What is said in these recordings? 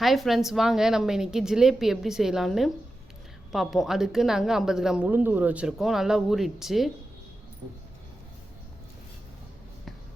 Hi friends, வாங்க நம்ம இன்றைக்கி ஜிலேபி எப்படி செய்யலான்னு பார்ப்போம். அதுக்கு நாங்கள் 50 கிராம் உளுந்து ஊற வச்சுருக்கோம். நல்லா ஊறிடுச்சு.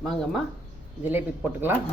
வாங்கம்மா ஜிலேபி போட்டுக்கலாம்.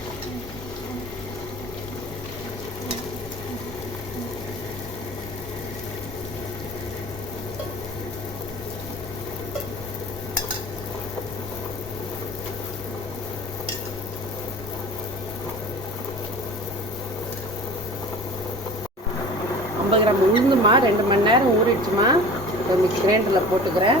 கிராம் உளுந்துமா 2 மணி நேரம் ஊறிடுச்சுமா. இப்போ மிக்ஸ் கிரைண்டரில் போட்டுக்கிறேன்.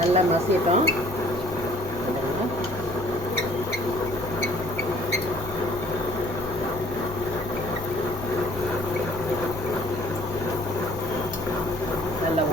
நல்லா மசியட்டும். நல்லா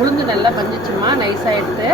உளுந்து நல்லா பஞ்சிச்சுமா. நைஸாக எடுத்து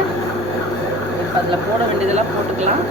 இப்போ அதில் போட வேண்டியதெல்லாம் போட்டுக்கலாம்.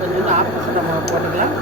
கொஞ்சம் ஆப்போசிட் நம்ம போட்டுக்கலாம்.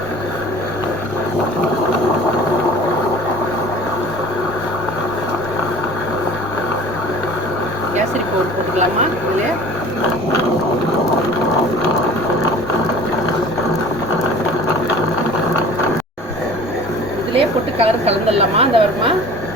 கேசரி பவுடர் போட்டுக்கலாமா. இதுலேயே போட்டு கலர் கலந்துடலாமா. இந்த வருமா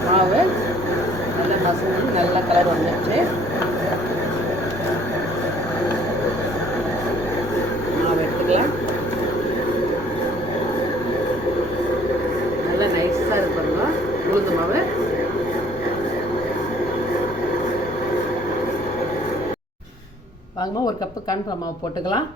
மாவு நல்லா மசூரி நல்லா கலர் வந்துடுச்சு. மாவு எடுத்துக்கலாம். நல்லா நைஸாக இது பண்ணலாம் உளுந்து மாவு. வாங்கம்மா, 1 கப்பு கான்ஃப்ளவர் மாவு போட்டுக்கலாம்.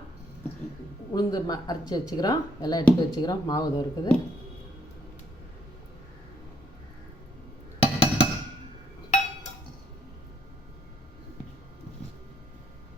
உளுந்து அரைச்சி வச்சுக்கிறோம். எல்லாம் எடுத்து வச்சுக்கிறோம். மாவு தான் இருக்குது.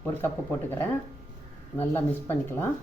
ஒரு கப்பு போட்டுக்கிறேன். நல்லா மிக்ஸ் பண்ணிக்கலாம்.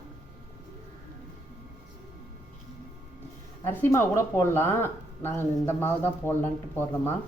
அரிசி மாவு கூட போடலாம். நான் இந்த மாவு தான் போடலான்ட்டு போடுறேம்மா.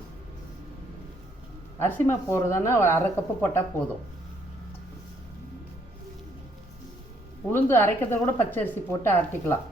அரிசி மாவு போடுறதுன்னா ஒரு 1/2 கப்பு போட்டால் போதும். உளுந்து அரைக்கிறத கூட பச்சரிசி போட்டு ஆட்டிக்கலாம்.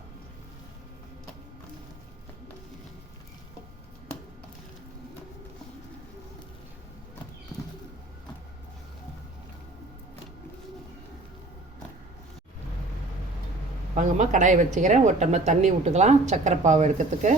வாங்கம்மா, கடாயை வச்சுக்கிறேன். 1 டம்ளர் தண்ணி விட்டுக்கலாம் சர்க்கரை பாவு எடுக்கிறதுக்கு.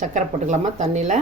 சர்க்கரை போட்டுக்கலாமா தண்ணியில்.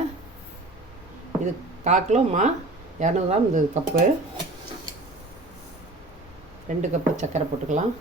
இது 1/4 கிலோம்மா. 200 கிராம் இந்த கப்பு. 2 கப்பு சர்க்கரை போட்டுக்கலாம்.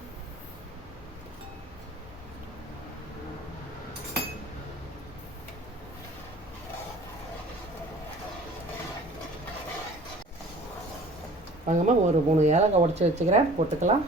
வாங்கம்மா, ஒரு 3 ஏலக்காய் உடச்சி வச்சுக்கிறேன். போட்டுக்கலாம்.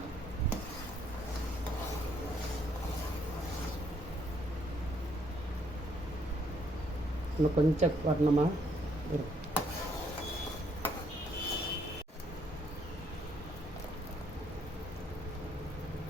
இன்னும் கொஞ்சம் வரணுமா.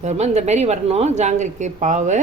இந்த மாரி வரணும் ஜாங்கிரிக்கு பாவு.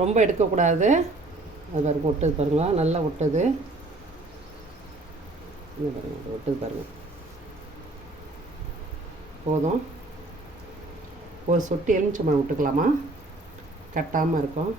ரொம்ப எடுக்கக்கூடாது. அது பாருங்க ஒட்டுது பாருங்க. நல்லா ஒட்டுது. பாருங்க ஒட்டுது பாருங்க. போதும். ஒரு சொட்டு எலுமிச்சம்பழம் விட்டுக்கலாமா. கட்டாமல் இருக்கும்.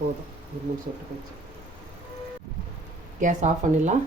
போதும். ஒரு 3 சொட்டு கழிச்சு கேஸ் ஆஃப் பண்ணிடலாம்.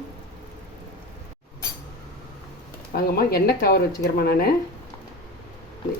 வாங்கம்மா, எண்ணெய் கவர் வச்சுக்கிறேம்மா. நான்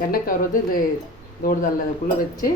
எண்ணெய் கவர் வந்து இது தோடுதல்ல அதுக்குள்ளே வச்சு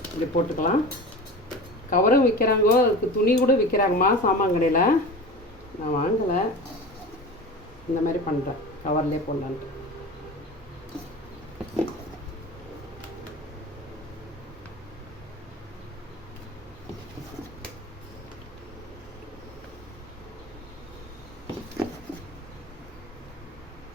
இப்படி போட்டுக்கலாம். கவரும் விற்கிறாங்கோ. அதுக்கு துணி கூட விற்கிறாங்கம்மா சாமான் கடையில். நான் வாங்கலை. இந்த மாதிரி பண்ணுறேன். கவர்லேயே போடலான்ட்டு.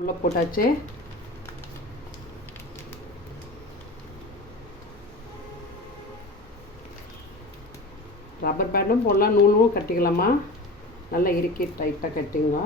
உள்ளே போட்டாச்சு. ரப்பர் பேண்டும் போடலாம். நூலும் கட்டிக்கலாமா. நல்லா இறுக்கி டைட்டாக கட்டிங்க.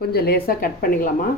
கொஞ்சம் லேசாக கட் பண்ணிக்கலாமா.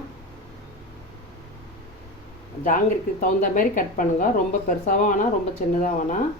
ஜாங்கிரிக்கு தகுந்த மாதிரி கட் பண்ணுங்க. ரொம்ப பெருசாகவும் வேணாம், ரொம்ப சின்னதாக வேணாம்.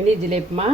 மினி ஜிலேபிமா.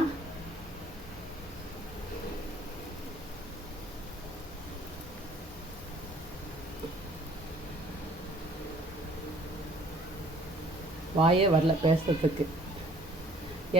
வாயே வரல பேசுறதுக்கு,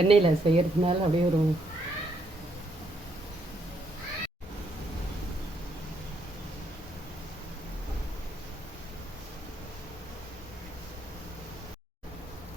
எண்ணெயில் செய்யறதுனால அப்படியே ஒரு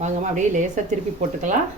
வாங்கம்மா. அப்படியே லேசாக திருப்பி போட்டுக்கலாம்,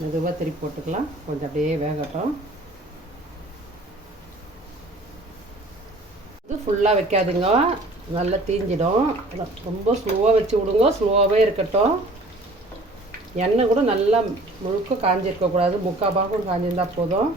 மெதுவாக திருப்பி போட்டுக்கலாம். கொஞ்சம் அப்படியே வேகட்டும். இது ஃபுல்லாக வைக்காதுங்க, நல்லா தீஞ்சிடும். ரொம்ப ஸ்லோவாக வச்சு விடுங்க, ஸ்லோவாகவே இருக்கட்டும். எண்ணெய் கூட நல்லா முழுக்க காஞ்சிருக்கக்கூடாது, முக்கால் பாகம் காஞ்சிருந்தால் போதும்.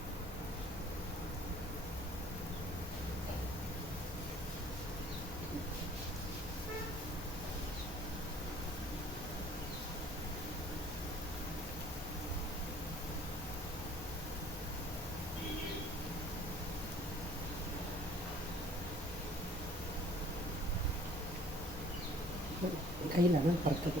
கையில் தான் பறக்குது.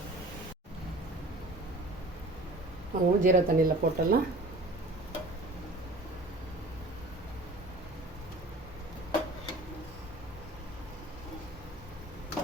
அவங்க ஜீரக தண்ணியில் போட்டலாம்.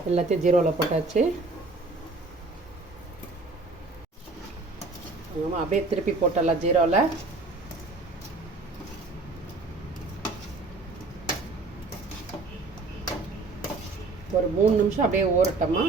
எல்லாத்தையும் ஜீரோவில் போட்டாச்சு. அப்படியே திருப்பி போட்டலாம் ஜீரோவில். ஒரு 3 நிமிஷம் அப்படியே ஊறட்டோமா.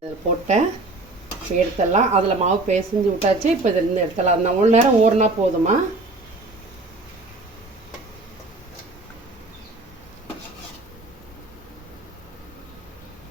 இதில் போட்டேன், எடுத்துடலாம். அதில் மாவு பேசஞ்சு விட்டாச்சு. இப்போ இதில் எடுத்துடலாம். அந்த 1 நேரம் ஊறினா போதுமா.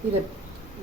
இது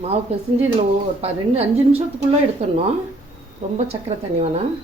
மாவு பிசைஞ்சு இதில் ஒரு 5 நிமிஷத்துக்குள்ளே எடுத்துடணும். ரொம்ப சக்கரை தண்ணி வேணாம்.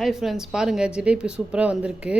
ஹாய் ஃப்ரெண்ட்ஸ், பாருங்கள் ஜிலேபி சூப்பராக வந்திருக்கு.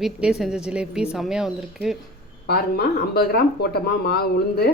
வீட்டிலே செஞ்ச ஜிலேபி செம்மையாக வந்திருக்கு. பாருங்கம்மா, 50 கிராம் போட்டோமா மாவு. உளுந்து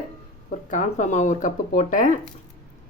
ஒரு கான்ஃபார்ம் மாவு 1 கப்பு போட்டேன்.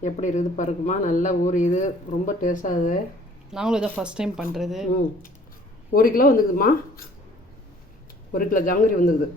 எப்படி இருக்குது பாருங்கம்மா, நல்லா ஊறிது, ரொம்ப டேஸ்டாகுது. நாங்களும் இதை ஃபஸ்ட் டைம் பண்ணுறது. 1 கிலோ வந்துக்குதுமா, 1 கிலோ ஜாங்கிரி வந்துக்குது.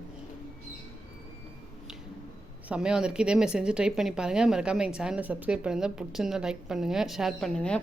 செம்மையாக வந்திருக்கு. இதேமாதிரி செஞ்சு ட்ரை பண்ணி பாருங்கள். மறக்காமல் எங்கள் சேனலை சப்ஸ்கிரைப் பண்ணுங்கள். பிடிச்சிருந்தால் லைக் பண்ணுங்கள், ஷேர் பண்ணுங்கள்.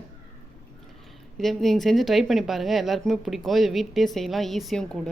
இதே நீங்கள் செஞ்சு ட்ரை பண்ணி பாருங்கள், எல்லாருக்குமே பிடிக்கும். இது வீட்டிலே செய்யலாம், ஈஸியும் கூட.